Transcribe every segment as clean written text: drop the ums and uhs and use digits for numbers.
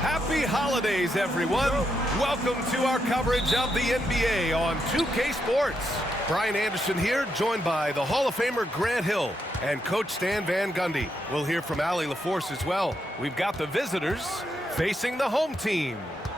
Happy holidays, everyone. Welcome to our coverage of the NBA on 2K Sports. Brian Anderson here, joined by the Hall of Famer Grant Hill and Coach Stan Van Gundy. We'll hear from Allie LaForce as well. We've got the visitors facing the home team.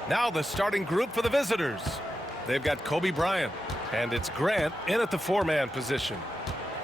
Now the starting group for the visitors. They've got Kobe Bryant, and it's Grant in at the four-man position.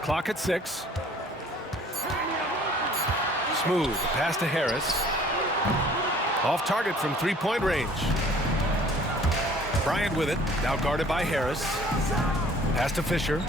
Clock at 6. Smooth pass to Harris. Off target from three-point range. Bryant with it, now guarded by Harris. Pass to Fisher.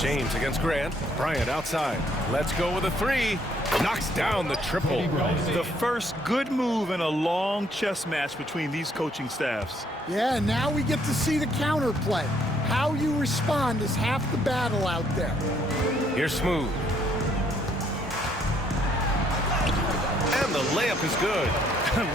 James against Grant. Bryant outside. Let's go with a three. Knocks down the triple. The first good move in a long chess match between these coaching staffs. Yeah, and now we get to see the counterplay. How you respond is half the battle out there. Here's Smooth. And the layup is good.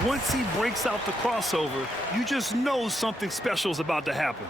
Once he breaks out the crossover, you just know something special is about to happen.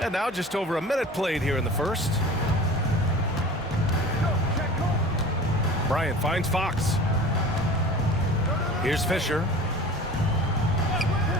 And now just over a minute played here in the first. Bryant finds Fox. Here's Fisher.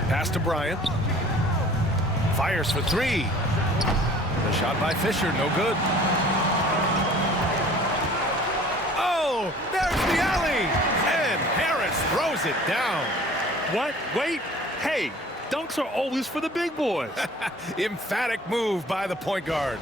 Pass to Bryant. Fires for three. The shot by Fisher, no good. Oh, there's the alley. And Harris throws it down. What? Wait. Hey, dunks are always for the big boys. Emphatic move by the point guard.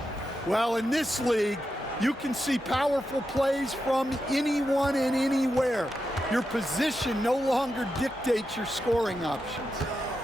Well, in this league, you can see powerful plays from anyone and anywhere. Your position no longer dictates your scoring options.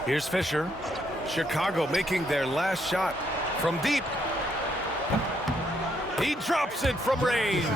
Here's Fisher. Chicago making their last shot from deep. He drops it from range.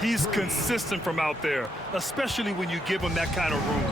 He's consistent from out there, especially when you give him that kind of room.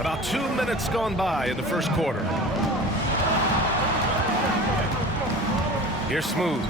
About 2 minutes gone by in the first quarter. Here's Smooth.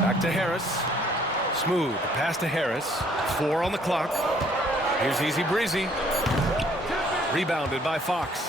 Back to Harris. Smooth, pass to Harris. 4 on the clock. Here's Easy Breezy. Rebounded by Fox.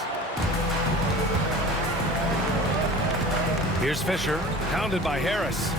Here's Fisher, pounded by Harris.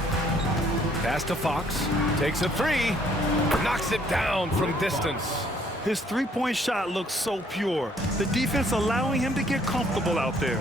Pass to Fox. Takes a three. Knocks it down from distance. His three-point shot looks so pure. The defense allowing him to get comfortable out there.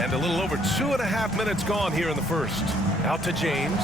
And a little over 2.5 minutes gone here in the first. Out to James.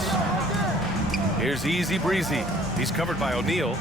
Here's Easy Breezy. He's covered by O'Neal.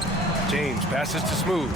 James passes to Smooth.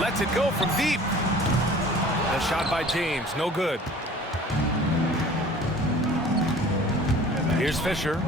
Lets it go from deep. The shot by James, no good. Here's Fisher.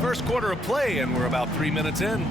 First quarter of play, and we're about 3 minutes in.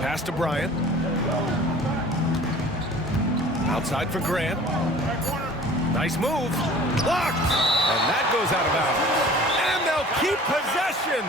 Pass to Bryant. Outside for Grant. Nice move. Blocked! And that goes out of bounds. And they'll keep possession.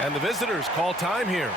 And the visitors call time here.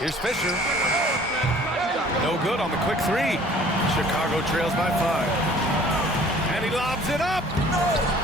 Here's Fisher. No good on the quick three. Chicago trails by 5. And he lobs it up.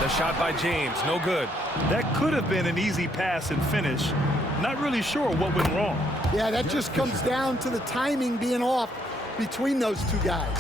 The shot by James, no good. That could have been an easy pass and finish. Not really sure what went wrong. Yeah, that just comes down to the timing being off between those two guys.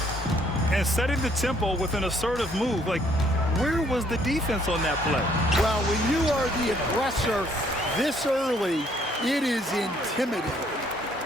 And setting the tempo with an assertive move. Like, where was the defense on that play? Well, when you are the aggressor this early, it is intimidating.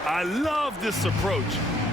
I love this approach.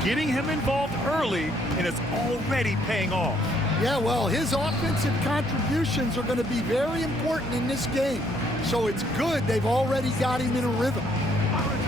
Getting him involved early, and it's already paying off. Yeah, well, his offensive contributions are going to be very important in this game. So it's good they've already got him in a rhythm.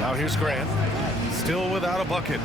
Now here's Grant. Still without a bucket.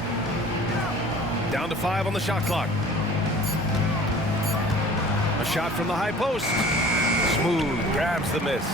Down to 5 on the shot clock. A shot from the high post. Smooth, grabs the miss.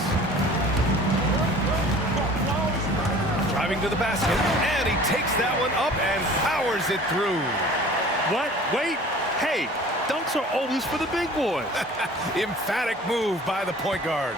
Driving to the basket, and he takes that one up and powers it through. What? Wait. Hey, dunks are always for the big boys. Emphatic move by the point guard.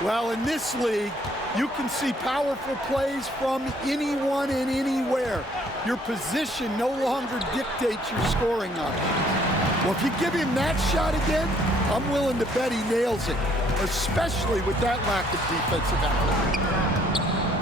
Well, in this league, you can see powerful plays from anyone and anywhere. Your position no longer dictates your scoring options. Well, if you give him that shot again, I'm willing to bet he nails it, especially with that lack of defensive effort.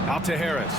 Out to Harris.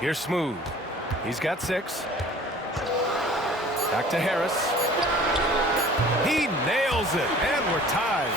Here's Smooth. He's got 6. Back to Harris. He nails it, and we're tied.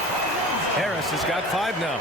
Harris has got 5 now.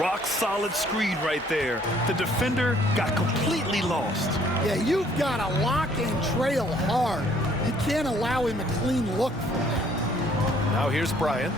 Rock solid screen right there. The defender got completely lost. Yeah, you've got to lock and trail hard. You can't allow him a clean look from that. Now here's Bryant.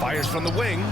Fires from the wing.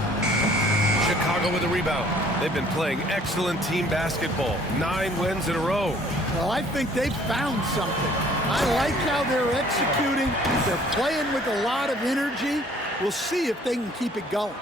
Chicago with a rebound. They've been playing excellent team basketball. 9 wins in a row. Well, I think they've found something. I like how they're executing. They're playing with a lot of energy. We'll see if they can keep it going.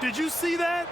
Did you see that?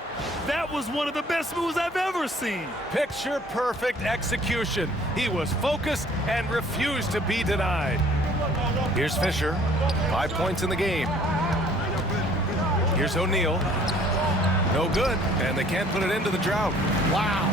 That was one of the best moves I've ever seen. Picture perfect execution. He was focused and refused to be denied. Here's Fisher. 5 points in the game. Here's O'Neal. No good, and they can't put it into the drought. Wow.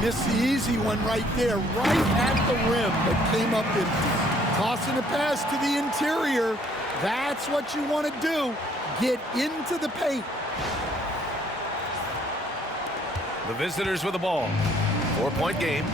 Missed the easy one right there, right at the rim, but came up empty. Tossing a pass to the interior. That's what you want to do. Get into the paint. The visitors with the ball. 4-point game.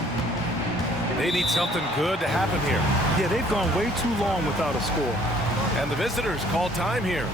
They need something good to happen here. Yeah, they've gone way too long without a score. And the visitors call time here.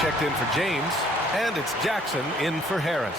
Checked in for James, and it's Jackson in for Harris.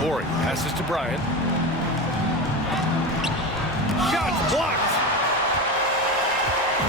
Morey passes to Bryant. Shot blocked.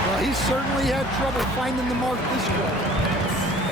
Well, he certainly had trouble finding the mark this quarter.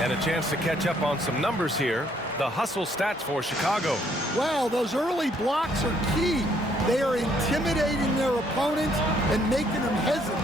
And a chance to catch up on some numbers here. The hustle stats for Chicago. Well, those early blocks are key. They are intimidating their opponents and making them hesitant.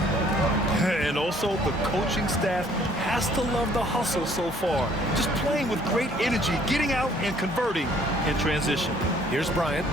And also, the coaching staff has to love the hustle so far. Just playing with great energy, getting out and converting in transition. Here's Bryant.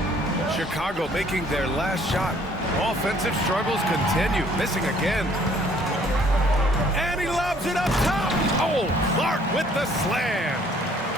Chicago making their last shot. Offensive struggles continue. Missing again. And he lobs it up top. Oh, Clark with the slam.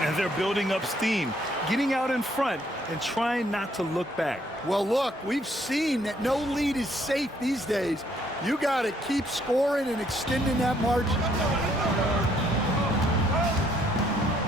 And they're building up steam, getting out in front and trying not to look back. Well, look, we've seen that no lead is safe these days. You got to keep scoring and extending that margin.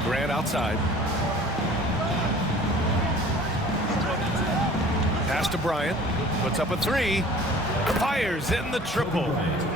Grant outside. Pass to Bryant. Puts up a 3. Fires in the triple.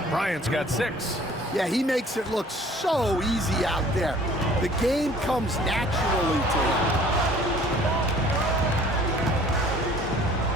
Bryant's got 6. Yeah, he makes it look so easy out there. The game comes naturally to him.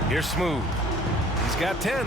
Here's Smooth. He's got 10.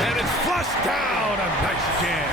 And it's Flushed down. A nice jam.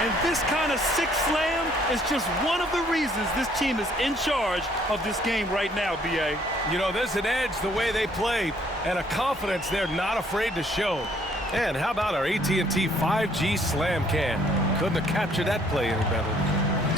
And this kind of sick slam is just one of the reasons this team is in charge of this game right now, B.A. You know, there's an edge the way they play and a confidence they're not afraid to show. And how about our AT&T 5G slam can? Couldn't have captured that play any better.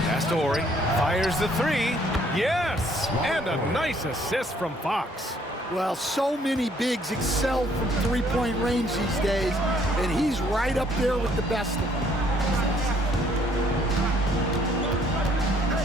Pass to Ori. Fires the three. Yes! And a nice assist from Fox. Well, so many bigs excel from three-point range these days, and he's right up there with the best of them.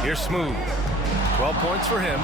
Here's Smooth. 12 points for him.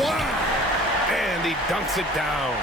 Wow! And he dunks it down.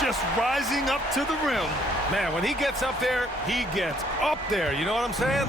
Just rising up to the rim. Man, when he gets up there, he gets up there. You know what I'm saying?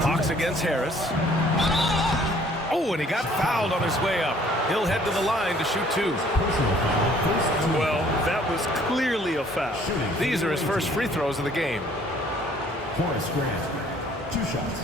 Fox against Harris. Oh, and he got fouled on his way up. He'll head to the line to shoot two. Well, that was clearly a foul. These are his first free throws of the game. Horace Grant, 2 shots.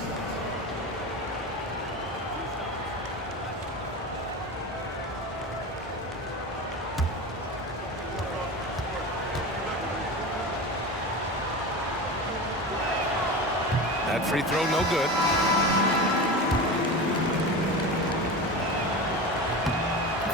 That free throw no good.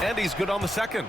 And he's good on the second.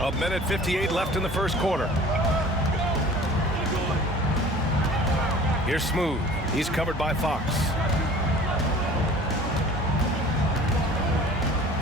A minute 58 left in the first quarter. Here's Smooth. He's covered by Fox.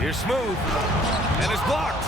Here's Smooth. And it's blocked.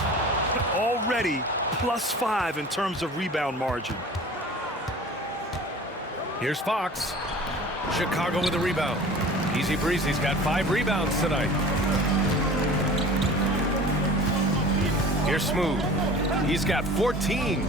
Already +5 in terms of rebound margin. Here's Fox. Chicago with the rebound. Easy breezy's got 5 rebounds tonight. Here's Smooth. He's got 14.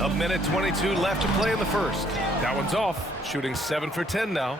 A minute 22 left to play in the first. That one's off. Shooting 7 for 10 now.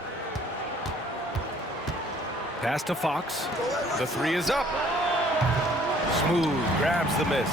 Pass to Fox. The three is up. Smooth grabs the miss.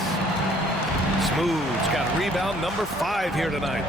Smooth's got rebound number 5 here tonight.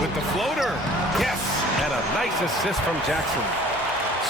With the floater. Yes! And a nice assist from Jackson.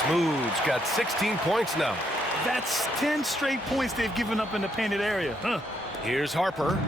Smooth's got 16 points now. That's 10 straight points they've given up in the painted area. Here's Harper.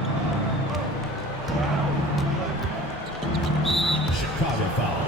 Chicago foul.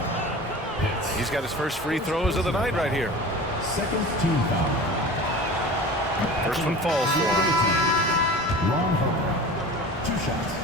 Hits. He's got his first free throws of the night right here. Second team foul. First one falls for him. Ron Harper, 2 shots.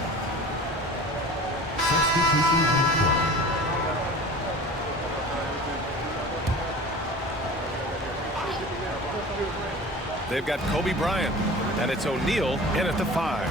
Substitution on the court. They've got Kobe Bryant, and it's O'Neal in at the 5.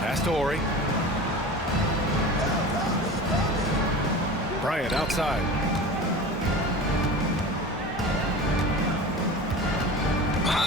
Pass to Ori. Bryant outside.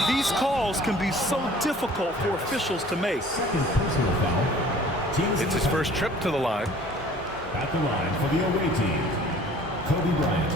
These calls can be so difficult for officials to make. Second personal foul. Teams It's his first trip to the line. at the line for the away team. Kobe Bryant,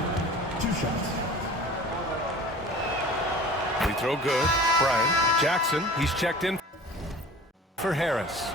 2 shots. Free throw good. Bryant. Jackson, he's checked in for Harris.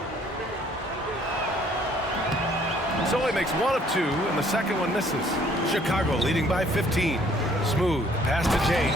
So he makes 1 of 2, and the second one misses. Chicago leading by 15. Smooth. Pass to James.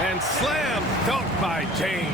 And slam dunk by James.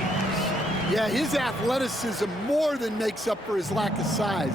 Yeah, his athleticism more than makes up for his lack of size.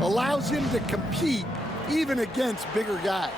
Allows him to compete even against bigger guys.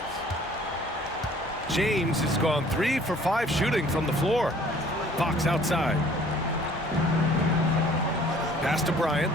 James has gone 3 for 5 shooting from the floor. Fox outside. Pass to Bryant.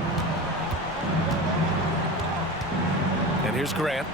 And here's Grant.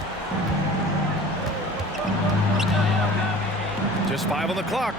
Just 5 on the clock.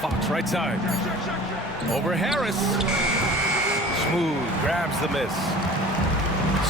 Fox right side. Over Harris. Smooth grabs the miss.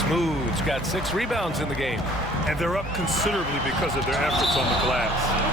Smooth's got 6 rebounds in the game. And they're up considerably because of their efforts on the glass.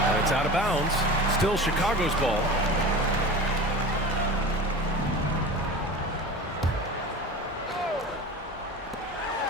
And it's out of bounds. Still Chicago's ball.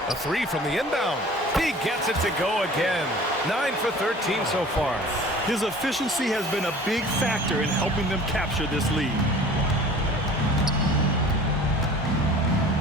A 3 from the inbound. He gets it to go again. 9 for 13 so far. His efficiency has been a big factor in helping them capture this lead.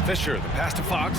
Fisher, the pass to Fox.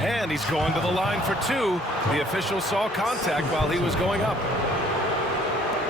And he's going to the line for two. The official saw contact while he was going up.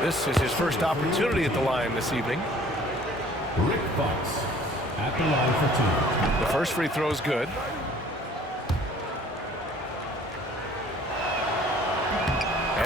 This is his first opportunity at the line this evening. Rick Fox at the line for two. The first free throw is good.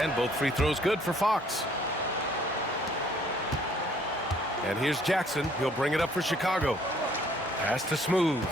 And both free throws good for Fox. And here's Jackson. He'll bring it up for Chicago. Pass to Smooth.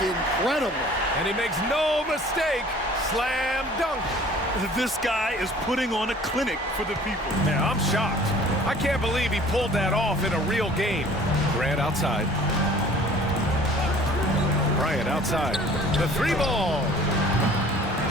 Incredible. And he makes no mistake. Slam dunk. This guy is putting on a clinic for the people. Yeah, I'm shocked. I can't believe he pulled that off in a real game. Grant outside. Bryant outside. The three ball.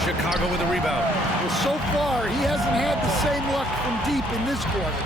Chicago with a rebound. Well, so far, he hasn't had the same luck from deep in this quarter.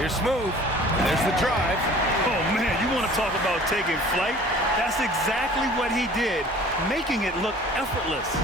Here's Smooth. And there's the drive. Oh, man, you want to talk about taking flight? That's exactly what he did, making it look effortless.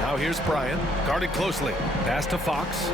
Now here's Bryant, guarded closely. Pass to Fox.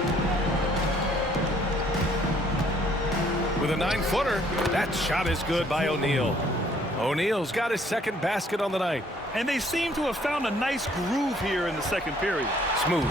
With a 9-footer, that shot is good by O'Neal. O'Neal's got his second basket on the night. And they seem to have found a nice groove here in the second period. Smooth.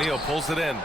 O'Neal pulls it in.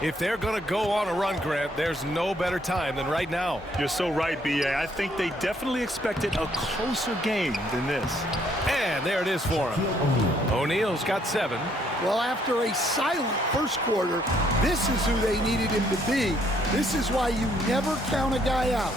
If they're going to go on a run, Grant, there's no better time than right now. You're so right, B.A. I think they definitely expected a closer game than this. And there it is for him. O'Neal's got 7. Well, after a silent first quarter, this is who they needed him to be. This is why you never count a guy out.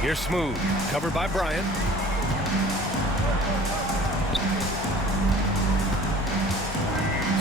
Here's Smooth, covered by Bryant.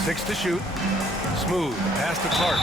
Six to shoot. Smooth, pass to Clark.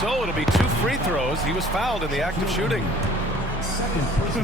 So it'll be 2 free throws. He was fouled in the act of shooting.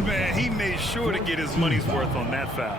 Man, he made sure to get his money's worth on that foul.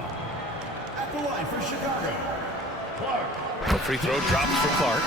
At the line for Chicago, Clark. The free throw drops for Clark.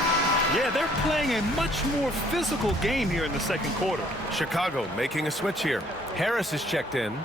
Yeah, they're playing a much more physical game here in the second quarter. Chicago making a switch here. Harris is checked in.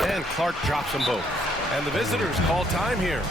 And Clark drops them both. And the visitors call time here.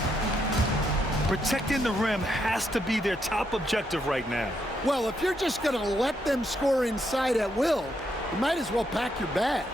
Protecting the rim has to be their top objective right now. Well, if you're just going to let them score inside at will, you might as well pack your bags.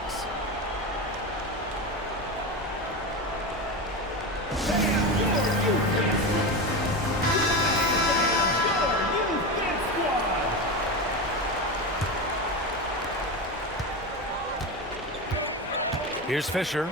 Here's Fisher.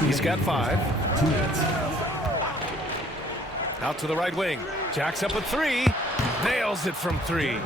He's got 5. 2 minutes. Out to the right wing. Jacks up a 3. Nails it from 3.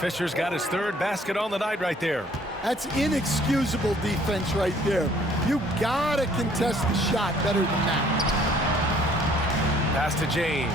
Fisher's got his 3rd basket on the night right there. That's inexcusable defense right there. You gotta contest the shot better than that. Pass to James.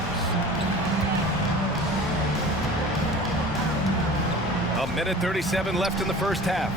A minute 37 left in the first half.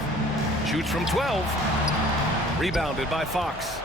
Shoots from 12. Rebounded by Fox.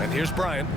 And here's Bryant.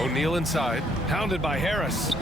O'Neal inside. Pounded by Harris.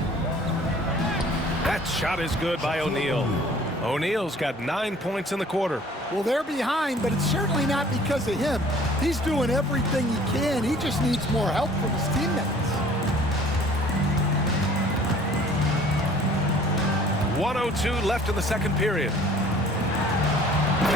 That shot is good by O'Neal. O'Neal's got 9 points in the quarter. Well, they're behind, but it's certainly not because of him. He's doing everything he can. He just needs more help from his teammates. 1:02 left in the second period.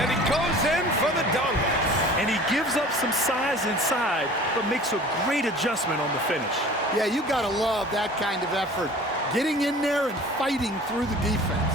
And he goes in for the dunk. And he gives up some size inside, but makes a great adjustment on the finish. Yeah, you got to love that kind of effort. Getting in there and fighting through the defense.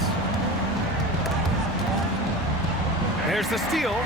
There's the steal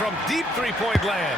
from deep three-point land.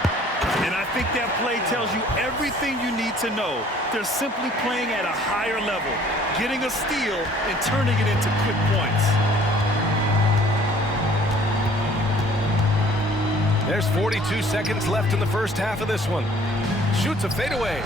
And I think that play tells you everything you need to know. They're simply playing at a higher level, getting a steal and turning it into quick points. There's 42 seconds left in the first half of this one. Shoots a fadeaway.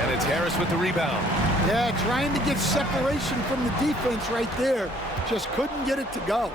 And it's Harris with the rebound. Yeah, trying to get separation from the defense right there. Just couldn't get it to go.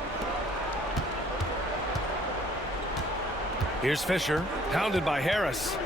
Here's Fisher, pounded by Harris.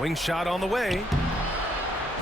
Wing shot on the way.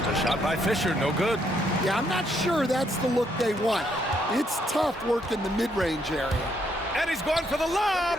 The shot by Fisher, no good. Yeah, I'm not sure that's the look they want. It's tough work in the mid-range area. And he's going for the lob.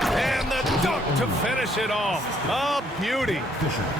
And the dunk to finish it off. A beauty.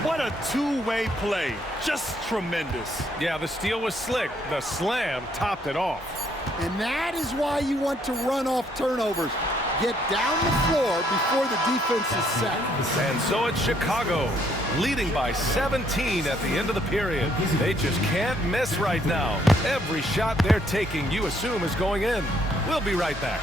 What a two-way play. Just tremendous. Yeah, the steal was slick. The slam topped it off. And that is why you want to run off turnovers. Get down the floor before the defense is set. And so it's Chicago, leading by 17 at the end of the period. They just can't miss right now. Every shot they're taking, you assume, is going in. We'll be right back.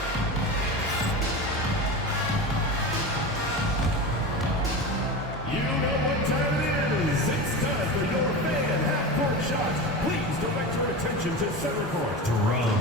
You know what time it is. It's time for your fan half-court shots. Please direct your attention to center court. Drums.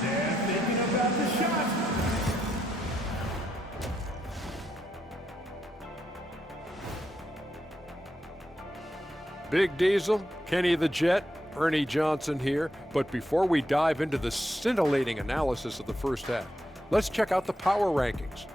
They're thinking about the shot. Big Diesel, Kenny the Jet, Ernie Johnson here. But before we dive into the scintillating analysis of the first half, let's check out the power rankings.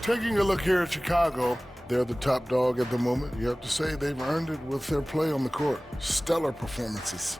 Taking a look here at Chicago, they're the top dog at the moment. You have to say they've earned it with their play on the court. Stellar performances.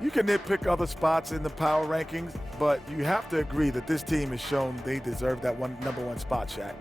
You can nitpick other spots in the power rankings, but you have to agree that this team has shown they deserve that number one spot, Shaq.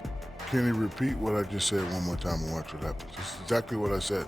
Can you repeat what I just said one more time and watch what happens? This is exactly what I said.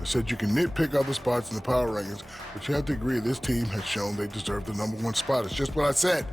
I said you can nitpick other spots in the power rankings, but you have to agree this team has shown they deserve the number one spot. It's just what I said.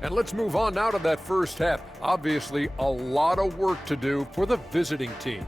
And let's move on now to that first half. Obviously, a lot of work to do for the visiting team.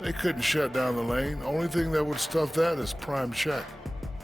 They couldn't shut down the lane. Only thing that would stuff that is prime Shaq.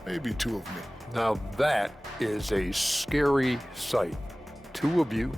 Maybe two of me. Now that is a scary sight. Two of you.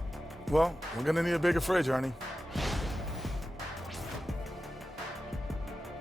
Well, we're going to need a bigger fridge, Ernie.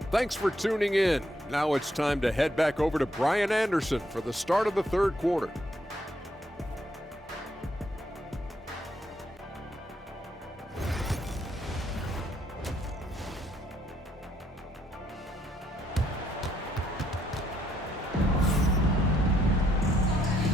Thanks for tuning in. Now it's time to head back over to Brian Anderson for the start of the third quarter.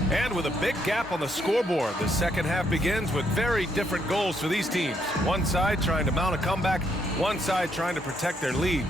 And with a big gap on the scoreboard, the second half begins with very different goals for these teams. One side trying to mount a comeback, one side trying to protect their lead.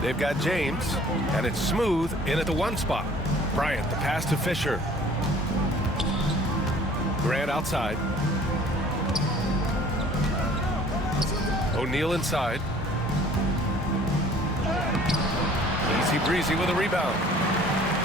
They've got James, and it's smooth in at the one spot. Bryant, the pass to Fisher. Grant outside. O'Neal inside. Easy Breezy with a rebound.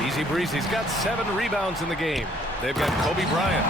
Easy Breezy's got 7 rebounds in the game. They've got Kobe Bryant,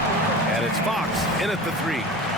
and it's Fox in at the 3.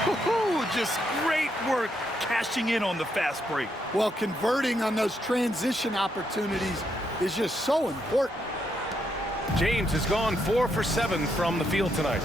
Woo-hoo, just great work cashing in on the fast break. Well, converting on those transition opportunities is just so important. James has gone 4 for 7 from the field tonight.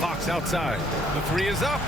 Fox outside. The 3 is up.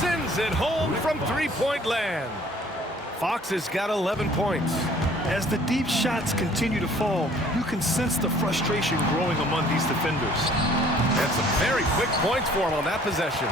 Sends it home from three-point land. Fox has got 11 points. As the deep shots continue to fall, you can sense the frustration growing among these defenders. And some very quick points for him on that possession.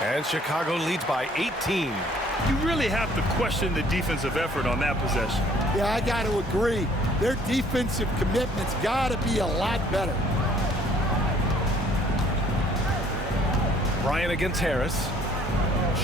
And Chicago leads by 18. You really have to question the defensive effort on that possession. Yeah, I got to agree. Their defensive commitment's got to be a lot better. Bryant against Harris.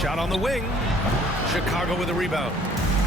Shot on the wing. Chicago with a rebound.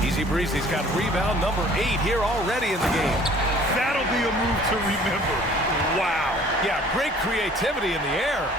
Easy Breezy's got rebound number 8 here already in the game. That'll be a move to remember. Wow. Yeah, great creativity in the air.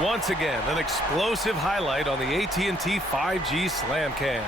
Once again, an explosive highlight on the AT&T 5G Slam Cam.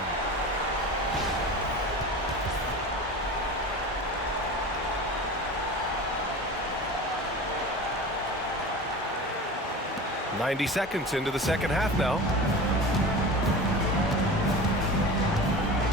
"90 seconds into the second half now.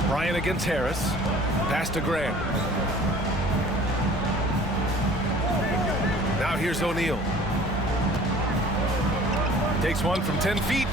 Bryant against Harris. Pass to Grant. Now here's O'Neal. Takes one from 10 feet.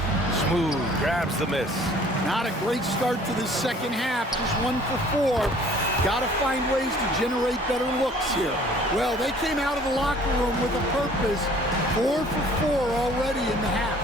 Smooth. Grabs the miss. Not a great start to the second half, just 1 for 4. Got to find ways to generate better looks here. Well, they came out of the locker room with a purpose. 4 for 4 already in the half.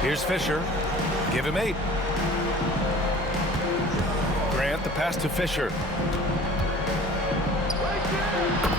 Here's Fisher. Give him 8. Grant, the pass to Fisher.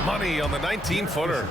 Money on the 19-footer.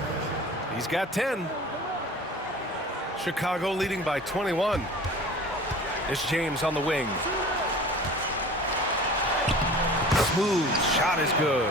He's got 10. Chicago leading by 21. It's James on the wing. Smooth shot is good.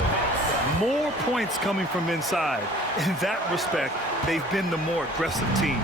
More points coming from inside. In that respect, they've been the more aggressive team.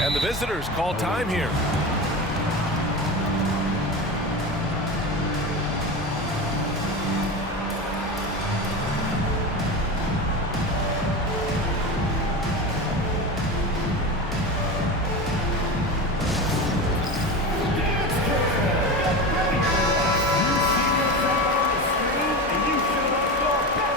And the visitors call time here.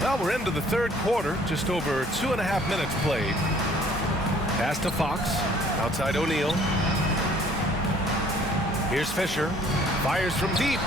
Well, we're into the third quarter, just over 2.5 minutes played. Pass to Fox, outside O'Neal. Here's Fisher, fires from deep.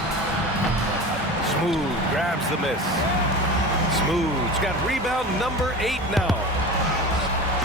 Smooth grabs the miss. Smooth's got rebound number 8 now.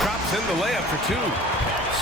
Drops in the layup for 2.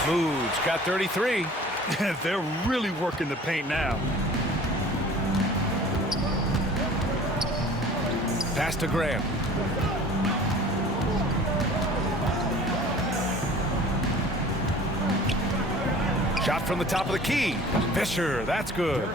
Smooth's got 33. They're really working the paint now. Pass to Graham. Shot from the top of the key. Fisher, that's good.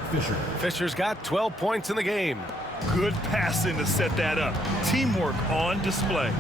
Fisher's got 12 points in the game. Good passing to set that up. Teamwork on display.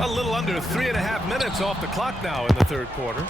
A little under 3.5 minutes off the clock now in the third quarter.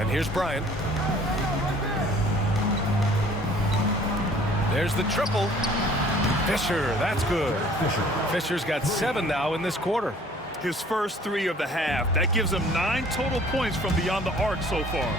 And here's Bryant. There's the triple. Fisher, that's good. Fisher's got 7 now in this quarter. His first 3 of the half. That gives him 9 total points from beyond the arc so far.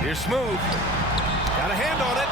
Here's Smooth. Got a hand on it.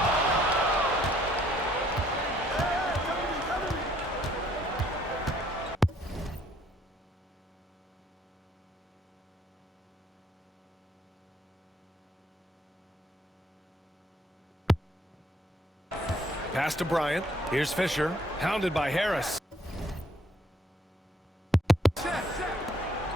Pass to Bryant. Here's Fisher, hounded by Harris.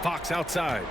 Fox outside.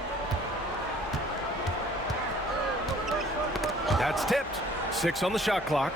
That's tipped. 6 on the shot clock.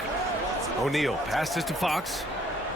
O'Neal passes to Fox.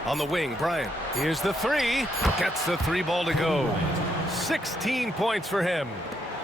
On the wing, Bryant. Here's the 3. Gets the 3 ball to go. 16 points for him.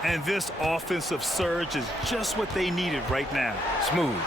And this offensive surge is just what they needed right now. Smooth.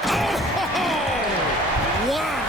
Wow!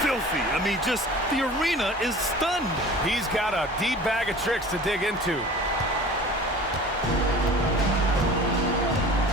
Filthy. I mean, just the arena is stunned. He's got a deep bag of tricks to dig into.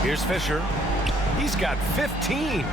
Here's Fisher. He's got 15.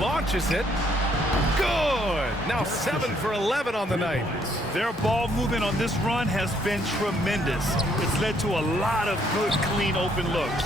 Launches it. Good. Now 7 for 11 on the night. Their ball movement on this run has been tremendous. It's led to a lot of good, clean, open looks.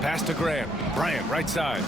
Pass to Graham. Bryant, right side.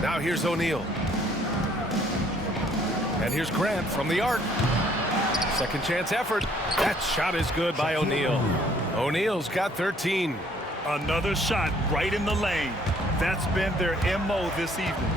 Now here's O'Neal. And here's Grant from the arc. Second chance effort. That shot is good by O'Neal. O'Neal's got 13. Another shot right in the lane. That's been their MO this evening.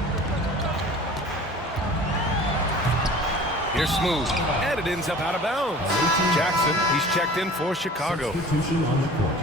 Here's Smooth, and it ends up out of bounds. Jackson, he's checked in for Chicago. Substitution on the court.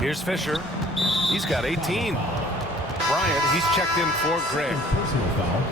Here's Fisher. He's got 18. Bryant, he's checked in for Graham. Personal foul.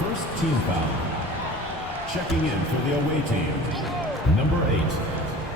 First team foul. Checking in for the away team. Number 8,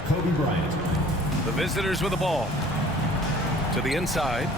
Kobe Bryant. The visitors with the ball. To the inside.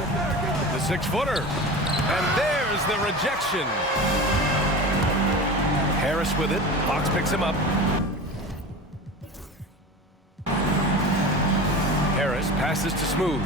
The 6-footer. And there's the rejection. Harris with it. Fox picks him up. Harris passes to Smooth.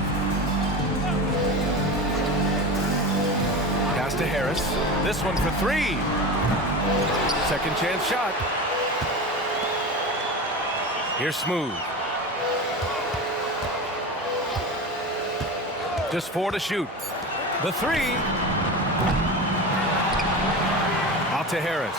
Pass to Harris. This one for 3. Second chance shot. Here's Smooth. Just 4 to shoot. The 3. Out to Harris.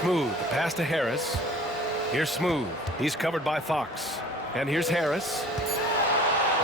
Smooth. The pass to Harris. Here's Smooth. He's covered by Fox. And here's Harris.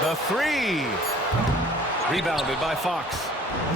The 3. Rebounded by Fox.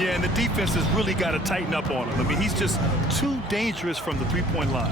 Yeah, and the defense has really got to tighten up on him. I mean, he's just too dangerous from the three-point line.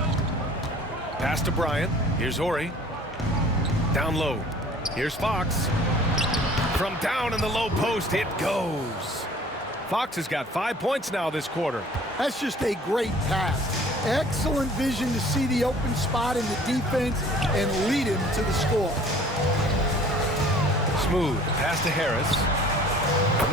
Pass to Bryant. Here's Ori. Down low. Here's Fox. From down in the low post, it goes. Fox has got 5 points now this quarter. That's just a great pass. Excellent vision to see the open spot in the defense and lead him to the score. Smooth. Pass to Harris.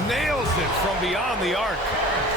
Nails it from beyond the arc.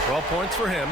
12 points for him.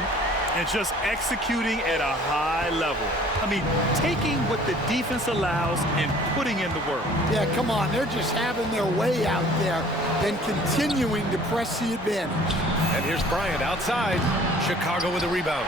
And just executing at a high level. I mean, taking what the defense allows and putting in the work. Yeah, come on. They're just having their way out there and continuing to press the advantage. And here's Bryant outside. Chicago with a rebound.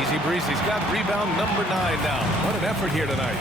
Easy breezy. He's got rebound number 9 now. What an effort here tonight.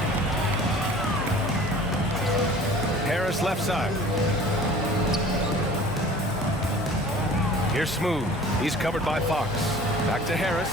Harris left side. Here's Smooth. He's covered by Fox. Back to Harris.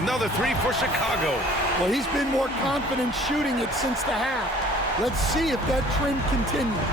Another 3 for Chicago. Well, he's been more confident shooting it since the half. Let's see if that trend continues.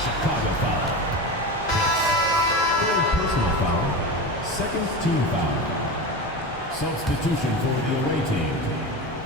Chicago foul. Third personal foul. Second team foul. Substitution for the away team.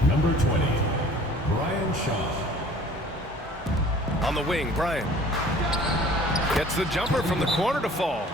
Number 20, Brian Shaw. On the wing, Bryant. Gets the jumper from the corner to fall.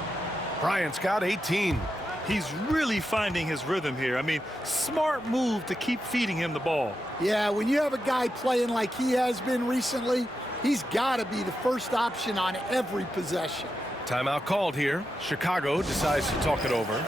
Bryant's got 18. He's really finding his rhythm here. I mean, smart move to keep feeding him the ball. Yeah, when you have a guy playing like he has been recently, he's got to be the first option on every possession. Timeout called here. Chicago decides to talk it over.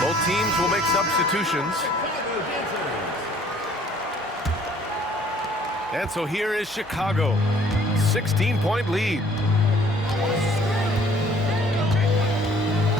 Both teams will make substitutions. And so here is Chicago. 16-point lead.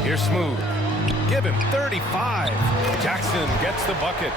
Here's Smooth. Give him 35. Jackson gets the bucket.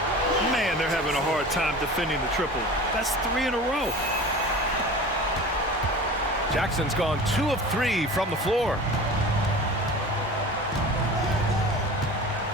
Man, they're having a hard time defending the triple. That's 3 in a row. Jackson's gone 2 of 3 from the floor.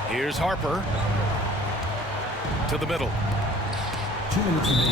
Here's Harper to the middle.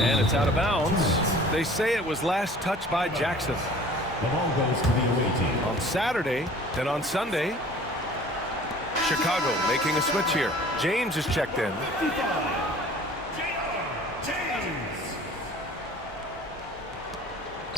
And it's out of bounds. They say it was last touched by Jackson. The ball goes to the away team. On Saturday, then on Sunday, Chicago making a switch here. James is checked in.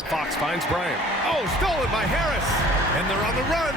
Fox finds Bryant. Oh, stolen by Harris. And they're on the run.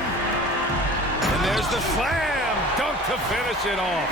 And there's the slam. Dunk to finish it off.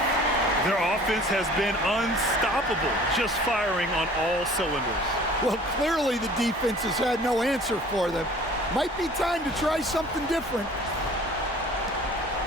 Their offense has been unstoppable, just firing on all cylinders. Well, clearly the defense has had no answer for them. Might be time to try something different.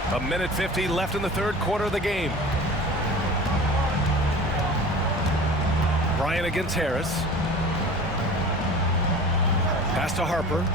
1:50 left in the third quarter of the game. Bryant against Harris. Pass to Harper.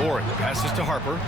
Ori passes to Harper.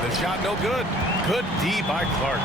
The shot no good. Good D by Clark.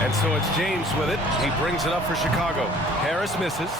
And so it's James with it. He brings it up for Chicago. Harris misses.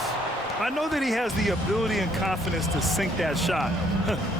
I know that he has the ability and confidence to sink that shot,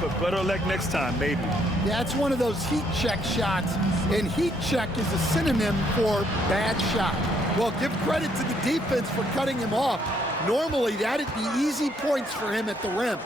but better luck next time, maybe. Yeah, it's one of those heat check shots, and heat check is a synonym for bad shot. Well, give credit to the defense for cutting him off. Normally, that'd be easy points for him at the rim.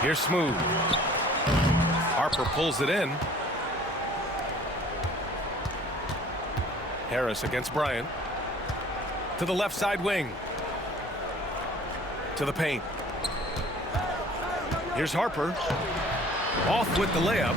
Here's Smooth. Harper pulls it in. Harris against Bryant. To the left side wing. To the paint. Here's Harper. Off with the layup.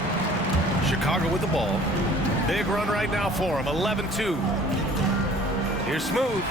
Chicago with the ball. Big run right now for him. 11-2. Here's Smooth.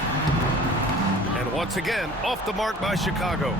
And once again, off the mark by Chicago.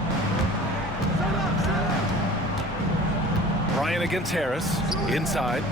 Bryant against Harris. Inside.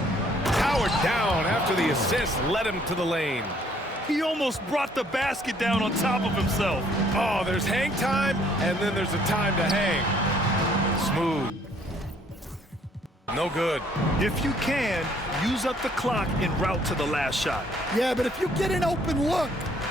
Powered down after the assist led him to the lane. He almost brought the basket down on top of himself. Oh, there's hang time, and then there's a time to hang. Smooth. No good. If you can, use up the clock en route to the last shot. Yeah, but if you get an open look,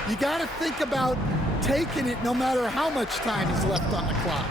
you got to think about taking it no matter how much time is left on the clock.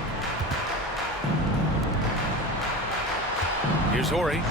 Here's Horry.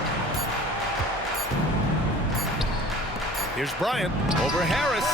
Here's Bryant over Harris.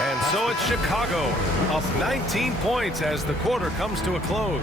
And so it's Chicago, up 19 points as the quarter comes to a close.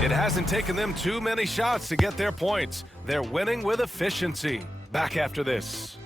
It hasn't taken them too many shots to get their points. They're winning with efficiency. Back after this.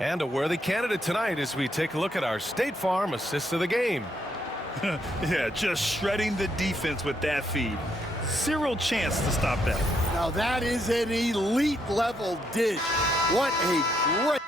And a worthy candidate tonight as we take a look at our State Farm assist of the game. Yeah, just shredding the defense with that feed. Zero chance to stop that. Now that is an elite level dish. What a great...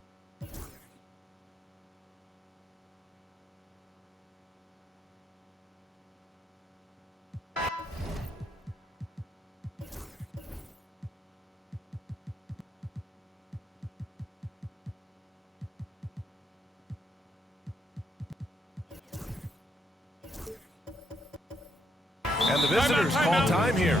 And the visitors call time here.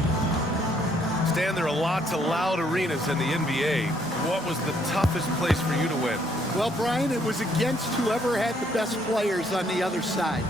Stan, there are lots of loud arenas in the NBA. What was the toughest place for you to win? Well, Brian, it was against whoever had the best players on the other side.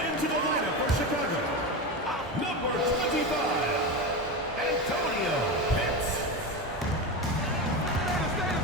Into the lineup for Chicago, number 25, Antonio Pitts.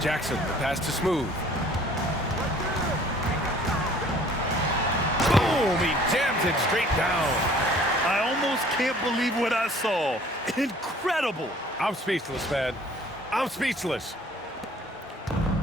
Jackson, the pass to Smooth. Boom! He jams it straight down. I almost can't believe what I saw. Incredible. I'm speechless, man. I'm speechless.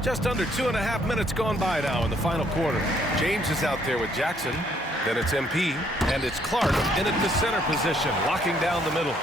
Just under 2.5 minutes gone by now in the final quarter. James is out there with Jackson. Then it's MP, and it's Clark in at the center position, locking down the middle.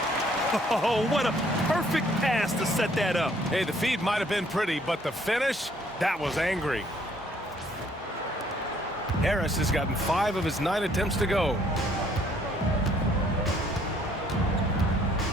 Oh, what a perfect pass to set that up. Hey, the feed might have been pretty, but the finish, that was angry. Harris has gotten 5 of his 9 attempts to go.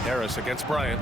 Harris against Bryant.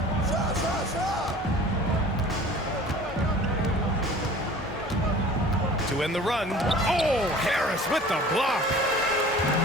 To end the run. Oh, Harris with the block.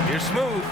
Here's Smooth.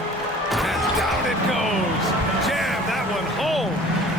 And down it goes. Jam that one home.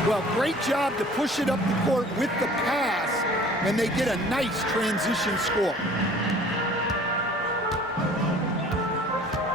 Well, great job to push it up the court with the pass, and they get a nice transition score.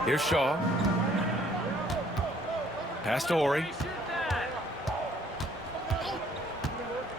Here's Shaw. Pass to Horry.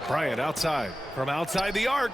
Bryant outside. From outside the arc.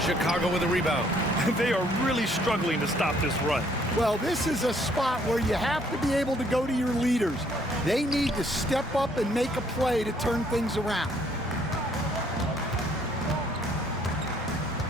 Chicago with a rebound. They are really struggling to stop this run. Well, this is a spot where you have to be able to go to your leaders. They need to step up and make a play to turn things around.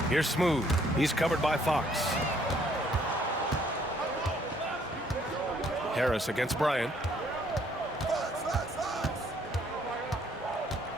Here's Smooth. He's covered by Fox. Harris against Bryant.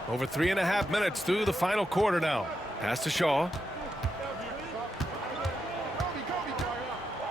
Over 3.5 minutes through the final quarter now. Pass to Shaw.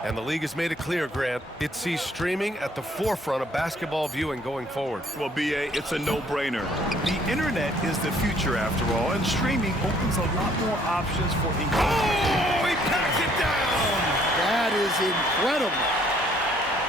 And the league has made it clear, Grant, it sees streaming at the forefront of basketball viewing going forward. Well, B.A., it's a no-brainer. The internet is the future, after all, and streaming opens a lot more options for engagement. Oh, he packs it down! That is incredible.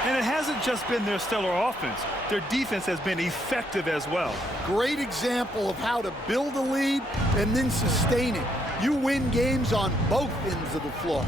And it hasn't just been their stellar offense. Their defense has been effective as well. Great example of how to build a lead and then sustain it. You win games on both ends of the floor.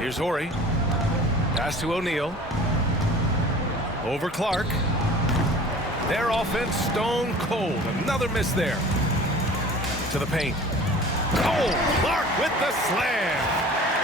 Here's Ori. Pass to O'Neal. Over Clark. Their offense stone cold. Another miss there. To the paint. Oh, Clark with the slam.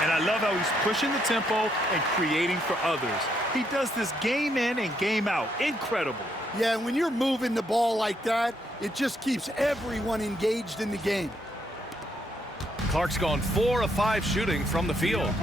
And I love how he's pushing the tempo and creating for others. He does this game in and game out. Incredible. Yeah, and when you're moving the ball like that, it just keeps everyone engaged in the game. Clark's gone 4 of 5 shooting from the field.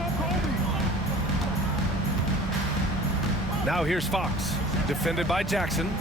Now here's Fox, defended by Jackson.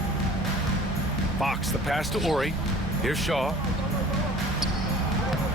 Fox, the pass to Ori. Here's Shaw.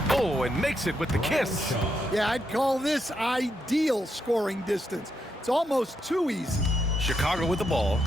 Oh, and makes it with the kiss. Yeah, I'd call this ideal scoring distance. It's almost too easy. Chicago with the ball.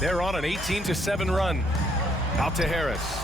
They're on an 18-7 run. Out to Harris.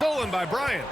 Stolen by Bryant.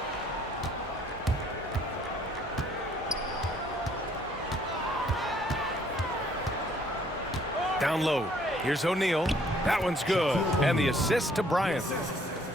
Down low. Here's O'Neal. That one's good. And the assist to Bryant.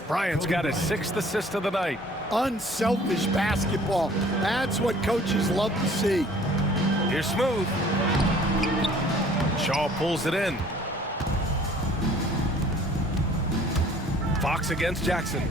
Bryant's got his 6th assist of the night. Unselfish basketball. That's what coaches love to see. Here's Smooth. Shaw pulls it in. Fox against Jackson.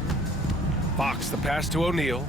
Fox, the pass to O'Neal.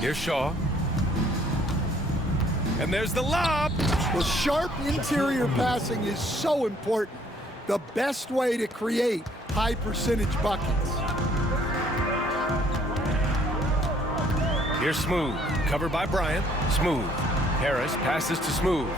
Here's Shaw. And there's the lob. Well, sharp interior passing is so important. The best way to create high percentage buckets. Here's Smooth, covered by Bryant. Smooth. Harris passes to Smooth.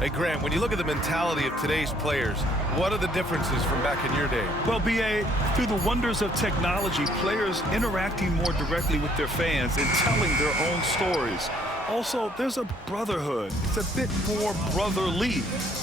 Hey, Grant, when you look at the mentality of today's players, what are the differences from back in your day? Well, B.A., through the wonders of technology, players interacting more directly with their fans and telling their own stories. Also, there's a brotherhood. It's a bit more brotherly,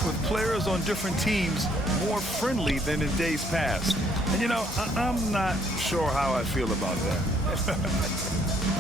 with players on different teams more friendly than in days past. And, you know, I'm not sure how I feel about that.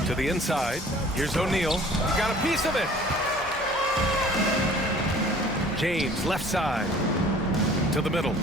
To the inside. Here's O'Neal. He got a piece of it. James, left side. To the middle.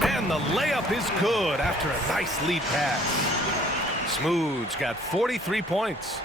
And the layup is good after a nice lead pass. Smooth's got 43 points.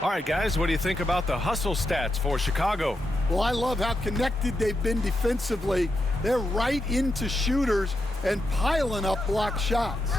All right, guys, what do you think about the hustle stats for Chicago? Well, I love how connected they've been defensively. They're right into shooters and piling up block shots.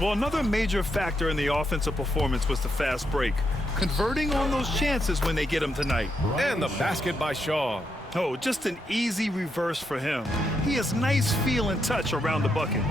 Well, another major factor in the offensive performance was the fast break, converting on those chances when they get them tonight. And the basket by Shaw. Oh, just an easy reverse for him. He has nice feel and touch around the bucket.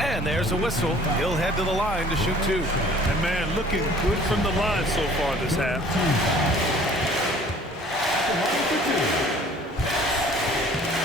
And there's a whistle. He'll head to the line to shoot 2. And, man, looking good from the line so far this half.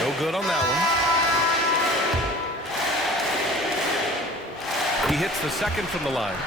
No good on that one. He hits the second from the line.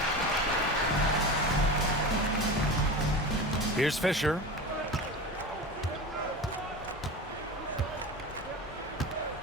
Here's Fisher.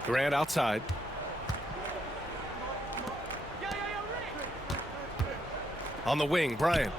Grant outside. On the wing, Bryant.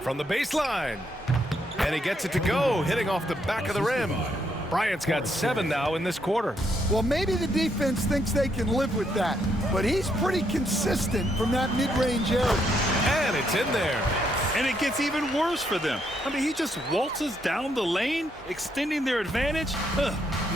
From the baseline. And he gets it to go, hitting off the back of the rim. Bryant's got 7 now in this quarter. Well, maybe the defense thinks they can live with that, but he's pretty consistent from that mid-range area. And it's in there. And it gets even worse for them. I mean, he just waltzes down the lane, extending their advantage.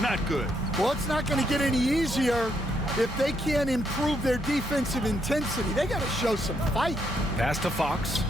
Not good. Well, it's not going to get any easier if they can't improve their defensive intensity. They got to show some fight. Pass to Fox.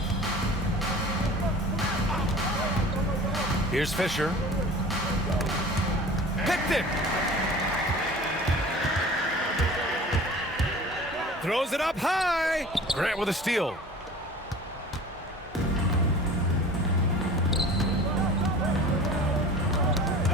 Here's Fisher. Picked it. Throws it up high. Grant with a steal.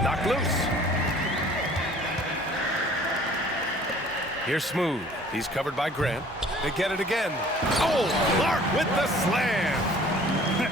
Knocked loose. Here's Smooth. He's covered by Grant. They get it again. Oh, Clark with the slam.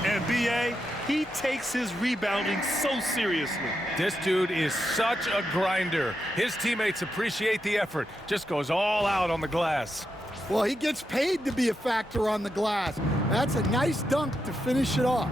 And B.A., he takes his rebounding so seriously. This dude is such a grinder. His teammates appreciate the effort. Just goes all out on the glass. Well, he gets paid to be a factor on the glass. That's a nice dunk to finish it off.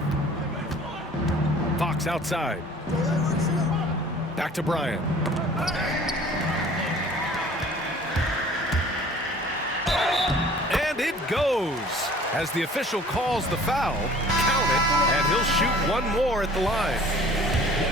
Fox outside. Back to Bryant. goes. As the official calls the foul, count it, and he'll shoot one more at the line.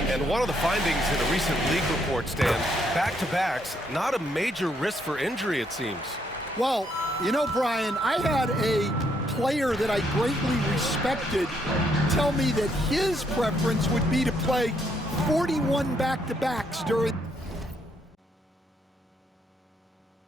And one of the findings in a recent league report, Stan, back-to-backs, not a major risk for injury, it seems. Well, you know, Brian, I had a player that I greatly respected tell me that his preference would be to play 41 back-to-backs during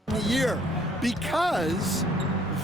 the year, because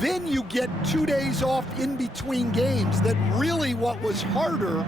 then you get 2 days off in between games. That really what was harder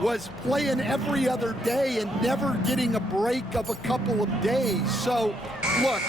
was playing every other day and never getting a break of a couple of days. So, look,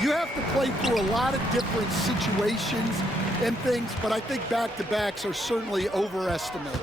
you have to play through a lot of different situations and things, but I think back-to-backs are certainly overestimated.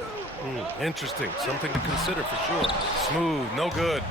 Interesting. Something to consider for sure. Smooth, no good.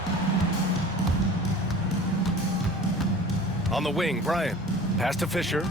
On the wing, Bryant. Pass to Fisher.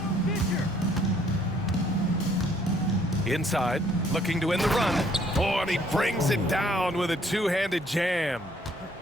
Inside, looking to end the run. Oh, and he brings it down with a two-handed jam.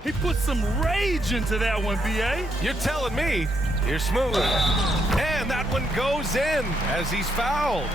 He put some rage into that one, B.A. You're telling me. Here's Smooth. And that one goes in as he's fouled.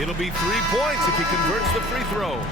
It'll be 3 points if he converts the free throw.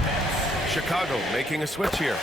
Chicago making a switch here.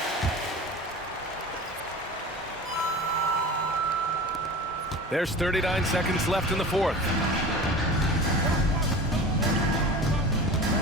There's 39 seconds left in the fourth.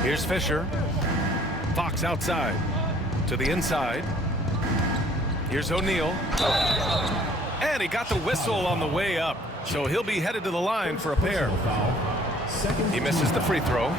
Here's Fisher. Fox outside. To the inside. Here's O'Neal. And he got the whistle on the way up. So he'll be headed to the line for a pair. He misses the free throw.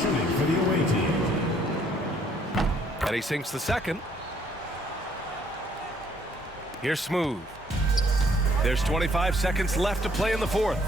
Shooting for the away team. And he sinks the second. Here's Smooth. There's 25 seconds left to play in the fourth.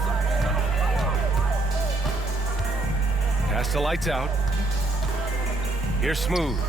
Pass to lights out. Here's Smooth.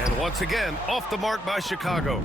And once again, off the mark by Chicago.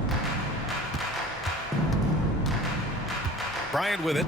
Bryant with it.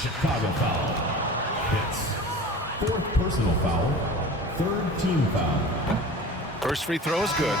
Chicago foul. Hits. Fourth personal foul. Third team foul. First free throw is good.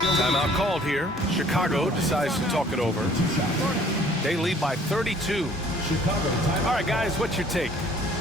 Timeout called here. Chicago decides to talk it over. They lead by 32. Chicago timeout. All right, guys, what's your take?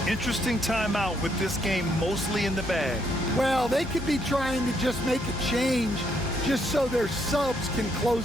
Interesting timeout with this game mostly in the bag. Well, they could be trying to just make a change just so their subs can close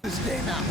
this game out.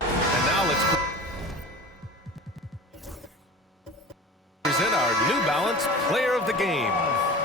And now let's present our New Balance Player of the Game.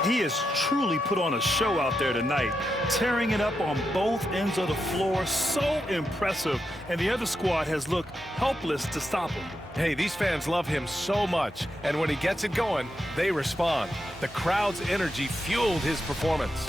He has truly put on a show out there tonight, tearing it up on both ends of the floor. So impressive, and the other squad has looked helpless to stop him. Hey, these fans love him so much, and when he gets it going, they respond. The crowd's energy fueled his performance.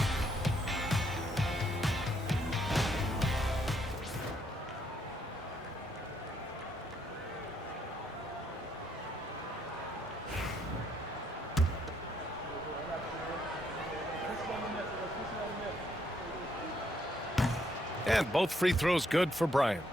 And both free throws good for Bryant.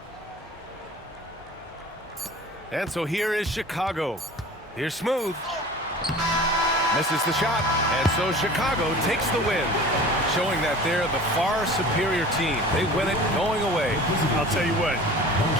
And so here is Chicago. Here's Smooth. Misses the shot. And so Chicago takes the win, showing that they're the far superior team. They win it going away. I'll tell you what,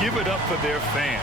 give it up for their fans.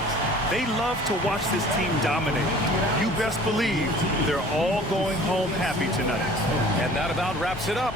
They love to watch this team dominate. You best believe they're all going home happy tonight. And that about wraps it up.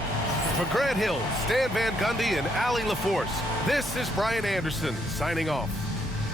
For Grant Hill, Stan Van Gundy, and Allie LaForce, this is Brian Anderson signing off.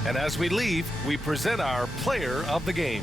And as we leave, we present our Player of the Game.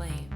flame.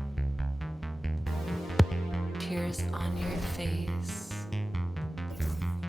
Tears on your face,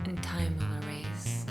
and time will erase.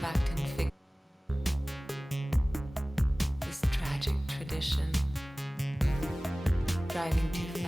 Fact and fiction, this tragic tradition, driving too fast.